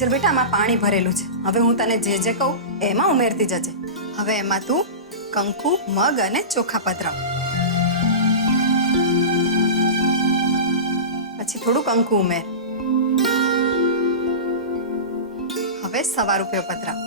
કિંજલ બેટા આમાં પાણી ભરેલું છે. હવે હું તને જે જે કહું એમાં ઉમેરતી જજે. હવે એમાં તું કંકુ, મગ અને ચોખા પધરાવ. પછી થોડું કંકુ ઉમેર. હવે સવા રૂપિયો પધરાવ.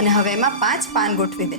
અને હવે એમાં 5 પાન ગોઠવી દે.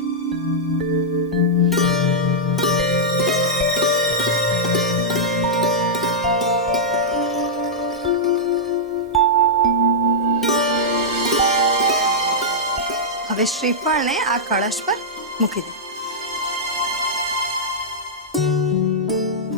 હવે શ્રીફળને આ કળશ પર મૂકી દે.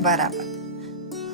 બરાબર.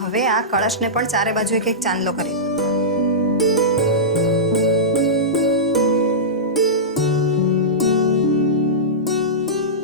હવે આ કળશને પણ ચારે બાજુ એક એક ચાંદલો કરી દે.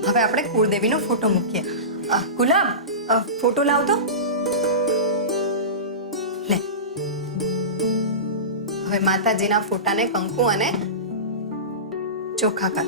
હવે આપણે કુળદેવીનો ફોટો મૂકીએ. ગુલાબ, ફોટો લાવ તો. લે. હવે માતાજીના ફોટાને કંકુ અને ચોખા કર.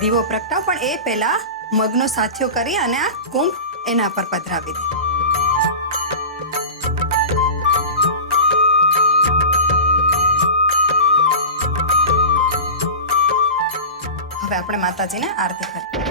દીવો પ્રગટાવ, પણ એ પહેલા મગનો સાથિયો કરી અને આ કુંભ એના પર પધરાવી દે. હવે આપણે માતાજીને આરતી કરીએ.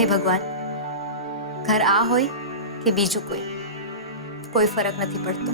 હે ભગવાન, ઘર આ હોય કે બીજું કોઈ ફરક નથી પડતો.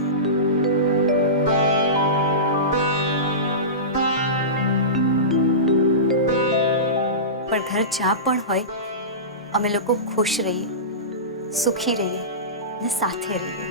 પણ ઘર જ્યાં પણ હોય અમે લોકો ખુશ રહીએ, સુખી રહીએ અને સાથે રહીએ.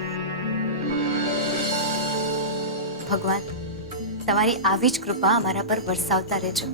ભગવાન, તમારી આવી જ કૃપા અમારા પર વરસાવતા રહેજો.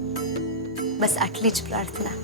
બસ આટલી જ પ્રાર્થના.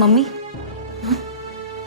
મમ્મી,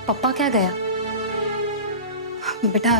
પપ્પા ક્યાં ગયા? બેટા,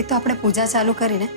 એ તો આપણે પૂજા ચાલુ કરીને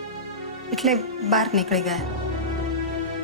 એટલે બહાર નીકળી ગયા.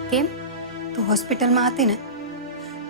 કેમ? તું હોસ્પિટલમાં હતી ને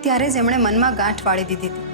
ત્યારે જ એમણે મનમાં ગાંઠ વાળી દીધી હતી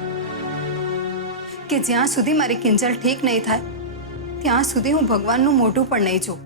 કે જ્યાં સુધી મારી કિંજલ ઠીક નહીં થાય ત્યાં સુધી હું ભગવાનનું મોઢું પણ નહીં જોઉં.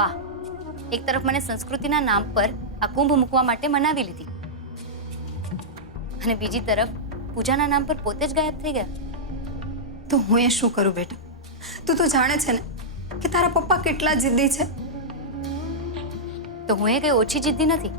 વાહ, એક તરફ મને સંસ્કૃતિના નામ પર આ કુંભ મૂકવા માટે મનાવી લીધી અને બીજી તરફ પૂજાના નામ પર પોતે જ ગાયબ થઈ ગયા. તો હું એ શું કરું બેટા? તું તો જાણે છે ને કે તારા પપ્પા કેટલા જિદ્દી છે. તો હું એ કઈ ઓછી જિદ્દી નથી.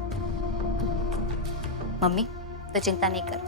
મમ્મી, તો ચિંતા નહીં કર,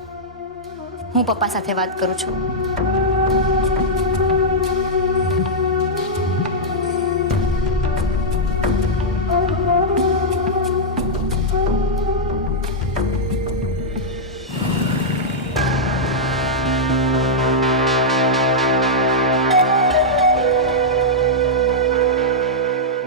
હું પપ્પા સાથે વાત કરું છું.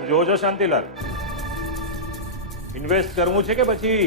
જોજો શાંતિલાલ, ઇન્વેસ્ટ કરવું છે કે પછી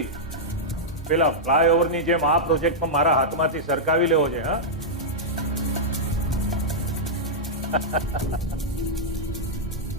પેલા ફ્લાયઓવરની જેમ આ પ્રોજેક્ટમાં મારા હાથમાંથી સરકાવી લેવો છે? હા,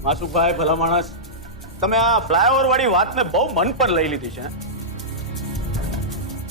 માસુભાઈ ભલા માણસ, તમે આ ફ્લાયઓવર વાળી વાતને બહુ મન પર લઈ લીધી છે.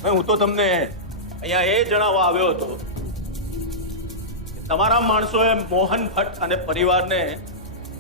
હું તો તમને અહીંયા એ જણાવવા આવ્યો હતો કે તમારા માણસોએ મોહન ભટ્ટ અને પરિવારને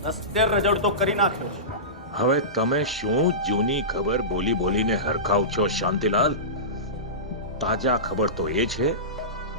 રસ્તે રજડતો કરી નાખ્યો છે. હવે તમે શું જૂની ખબર બોલી બોલીને હરખાવ છો શાંતિલાલ? તાજા ખબર તો એ છે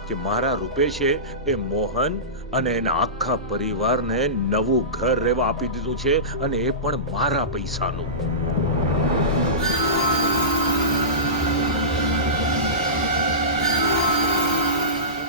કે મારા રૂપેશે એ મોહન અને એના આખા પરિવારને નવું ઘર રહેવા આપી દીધું છે, અને એ પણ મારા પૈસાનું.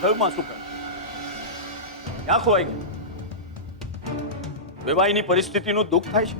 થયું માસુભાઈ? ક્યાં ખોવાઈ ગયું? વેવાઈની પરિસ્થિતિનું દુઃખ થાય છે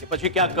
કે પછી ક્યાંક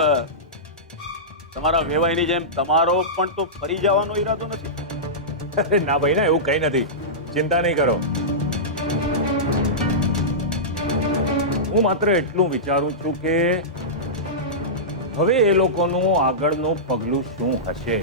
તમારા વેવાઈની જેમ તમારો પણ તો ફરી જવાનો ઈરાદો નથી? અરે ના ભાઈ, ના એવું કઈ નથી, ચિંતા નહીં કરો. હું માત્ર એટલું વિચારું છું કે હવે એ લોકોનું આગળનું પગલું શું હશે.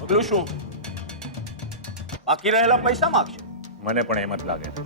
પગલું શું? બાકી રહેલા પૈસા માગશે? મને પણ એમ જ લાગે છે.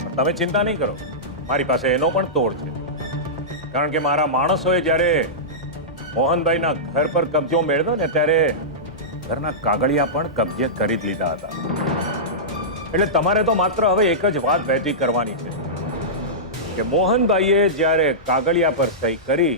પણ તમે ચિંતા નહીં કરો, મારી પાસે એનો પણ તોડ છે. કારણ કે મારા માણસોએ જ્યારે મોહનભાઈના ઘર પર કબજો મેળવ્યો ને ત્યારે ઘરના કાગળિયા પણ કબજે કરી જ લીધા હતા. એટલે તમારે તો માત્ર હવે એક જ વાત વહેતી કરવાની છે કે મોહનભાઈએ જ્યારે કાગળિયા પર સહી કરી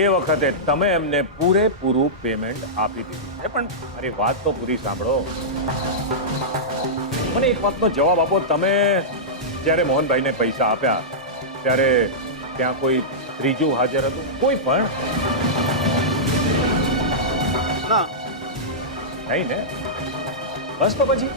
એ વખતે તમે એમને પૂરેપૂરું પેમેન્ટ આપી દીધું. પણ મારી વાત તો પૂરી સાંભળો. મને એક વાતનો જવાબ આપો. તમે જ્યારે મોહનભાઈને પૈસા આપ્યા ત્યારે ત્યાં કોઈ ત્રીજું હાજર હતું? કોઈ પણ ના. નહીં ને? બસ તો પછી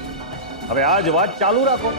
હવે આ જ વાત ચાલુ રાખો.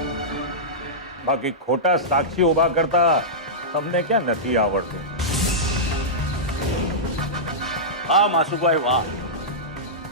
બાકી ખોટા સાક્ષી ઉભા કરતા તમને ક્યાં નથી આવડતું. વાહ માસુભાઈ વાહ.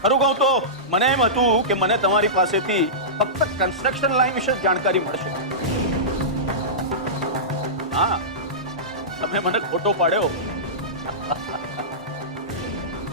ખરું કહું તો મને એમ હતું કે મને તમારી પાસેથી ફક્ત કન્સ્ટ્રક્શન લાઈન વિશે જાણકારી મળશે. હા, તમે મને ખોટો પાડ્યો.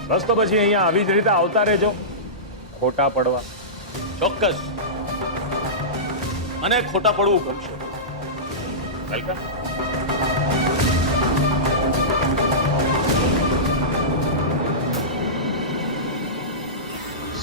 બસ તો પછી અહીંયા આવી જ રીતે આવતા રહેજો ખોટા પડવા. ચોક્કસ મને ખોટા પડવું ગમશે. વેલકમ.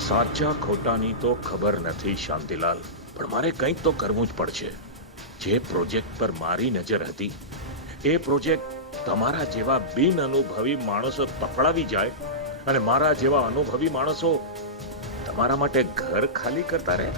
સાચા ખોટાની તો ખબર નથી શાંતિલાલ, પણ મારે કંઈક તો કરવું જ પડશે. જે પ્રોજેક્ટ પર મારી નજર હતી એ પ્રોજેક્ટ તમારા જેવા બિન અનુભવી માણસો તફડાવી જાય અને મારા જેવા અનુભવી માણસો તમારા માટે ઘર ખાલી કરતા રહે,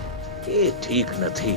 એ ઠીક નથી.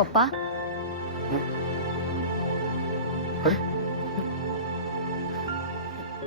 પપ્પા,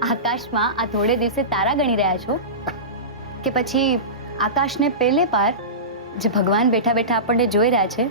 આકાશમાં આ થોડે દિવસે તારા ગણી રહ્યા છો કે પછી આકાશને પહેલે પાર જે ભગવાન બેઠા બેઠા આપણને જોઈ રહ્યા છે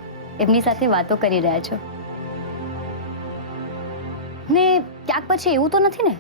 એમની સાથે વાતો કરી રહ્યા છો? ને ક્યાંક પછી એવું તો નથી ને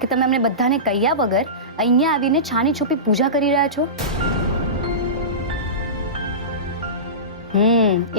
કે તમે અમને બધાને કહ્યા વગર અહીંયા આવીને છાની છુપી પૂજા કરી રહ્યા છો?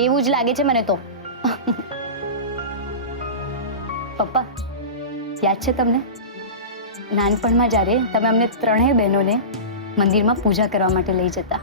એવું જ લાગે છે મને તો. પપ્પા, યાદ છે તમને નાનપણમાં જ્યારે તમે અમને ત્રણેય બહેનોને મંદિરમાં પૂજા કરવા માટે લઈ જતા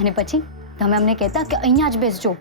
અને પછી તમે અમને કહેતા કે અહીંયા જ બેસજો,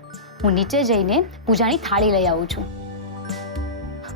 હું નીચે જઈને પૂજાની થાળી લઈ આવું છું.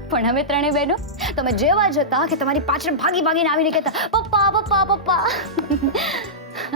પણ અમે ત્રણેય બહેનો તમે જેવા જતા કે તમારી પાછળ ભાગી ભાગીને આવીને કહેતા પપ્પા પપ્પા પપ્પા.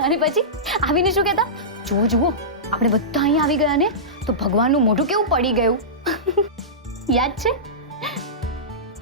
અને પછી આવીને શું કહેતા? જુઓ જુઓ, આપણે બધા અહીંયા આવી ગયા ને તો ભગવાનનું મોઢું કેવું પડી ગયું. યાદ છે?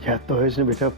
યાદ તો હોય છે ને બેટા.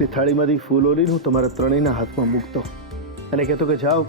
એ થાળીમાંથી ફૂલો લઈને હું તમારા ત્રણેયના હાથમાં મૂકતો અને કહેતો કે જાઓ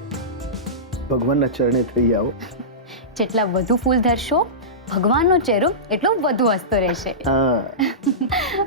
ભગવાનના ચરણે થઈ આવો. જેટલા વધુ ફૂલ ધરશો ભગવાનનો ચહેરો એટલો વધુ હસતો રહેશે.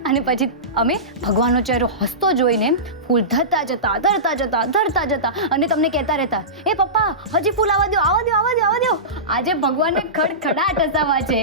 અને પછી અમે ભગવાનનો ચહેરો હસતો જોઈને ફૂલ ધરતા જતા ધરતા જતા ધરતા જતા અને તમને કહેતા રહેતા એ પપ્પા હજી ફૂલ આવવા દો આવવા દો આવવા દો આવવા દો, આજે ભગવાનને ખડખડાટ હસાવા છે.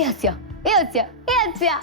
એ હસ્યા એ હસ્યા એ હસ્યા.